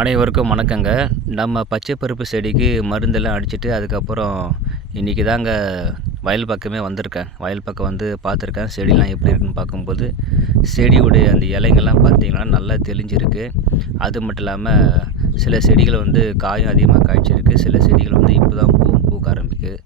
அனைவருக்கும் வணக்கங்க. நம்ம பச்சை பருப்பு செடிக்கு மருந்தெல்லாம் அடிச்சுட்டு, அதுக்கப்புறம் இன்றைக்கி தாங்க வயல் பக்கமே வந்திருக்கேன். வயல் பக்கம் வந்து பார்த்துருக்கேன். செடிலாம் எப்படி இருக்குன்னு பார்க்கும்போது, செடியுடைய அந்த இலைங்கள்லாம் பார்த்தீங்கன்னா நல்லா தெளிஞ்சிருக்கு. அது மட்டும் இல்லாமல் சில செடிகள் வந்து காயும் அதிகமாக காய்ச்சிருக்கு. சில செடிகள் வந்து இப்போ தான் பூவும் பூக்க ஆரம்பிக்குது.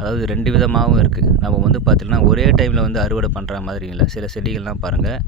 அதாவது 2 விதமாகவும் இருக்குது. நம்ம வந்து பார்த்திங்கன்னா ஒரே டைமில் வந்து அறுவடை பண்ணுற மாதிரி இல்லை. சில செடிகள்லாம் பாருங்கள்,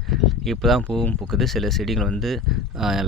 இப்போ தான் பூவும் பூக்குது. சில செடிகள் வந்து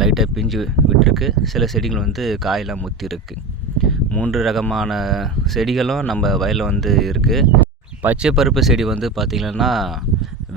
லைட்டாக பிஞ்சு விட்டுருக்கு. சில செடிகள் வந்து காயெல்லாம் முத்திருக்கு. 3 ரகமான செடிகளும் நம்ம வயலில் வந்து இருக்குது. பச்சை பருப்பு செடி வந்து பார்த்திங்கன்னா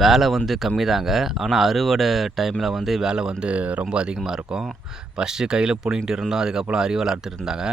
வேலை வந்து கம்மி தாங்க. ஆனால் அறுவடை டைமில் வந்து வேலை வந்து ரொம்ப அதிகமாக இருக்கும். ஃபஸ்ட்டு கையில் புடிங்கிட்டு இருந்தோம். அதுக்கப்புறம் அரிவாள் அறுத்துட்டு இருந்தாங்க.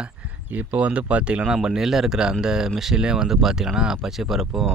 இப்போ வந்து பார்த்திங்கன்னா நம்ம நெல் அறுக்கிற அந்த மிஷின்லேயே வந்து பார்த்திங்கன்னா பச்சை பருப்பும்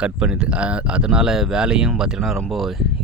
கட் பண்ணிடுது. அதனால் வேலையும் பார்த்திங்கன்னா ரொம்ப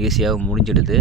ஈஸியாகவும் முடிஞ்சிடுது.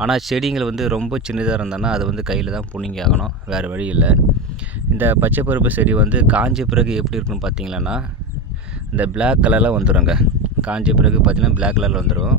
ஆனால் செடிகள் வந்து ரொம்ப சின்னதாக இருந்தோன்னா அதை வந்து கையில் தான் புடுங்கி ஆகணும், வேறு வழி இல்லை. இந்த பச்சை பருப்பு செடி வந்து காஞ்ச பிறகு எப்படி இருக்குன்னு பார்த்திங்கன்னா இந்த பிளாக் கலரில் வந்துடுங்க. காஞ்ச பிறகு பார்த்திங்கன்னா பிளாக் கலரில் வந்துடும்.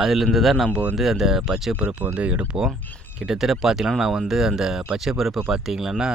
அதுலேருந்து தான் நம்ம வந்து அந்த பச்சை பருப்பு வந்து எடுப்போம். கிட்டத்தட்ட பார்த்திங்கன்னா நான் வந்து அந்த பச்சை பருப்பை பார்த்திங்கன்னா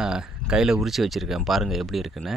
கையில் உரித்து வச்சுருக்கேன். பாருங்கள் எப்படி இருக்குன்னு.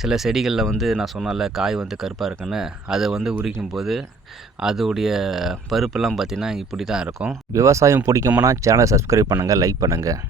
சில செடிகளில் வந்து நான் சொன்னேன்ல காய் வந்து கருப்பாக இருக்குன்னு, அதை வந்து உரிக்கும்போது அதோடைய பருப்பெல்லாம் பார்த்திங்கன்னா இப்படி தான் இருக்கும். விவசாயம் பிடிக்குமானா சேனலை சப்ஸ்கிரைப் பண்ணுங்கள், லைக் பண்ணுங்கள்.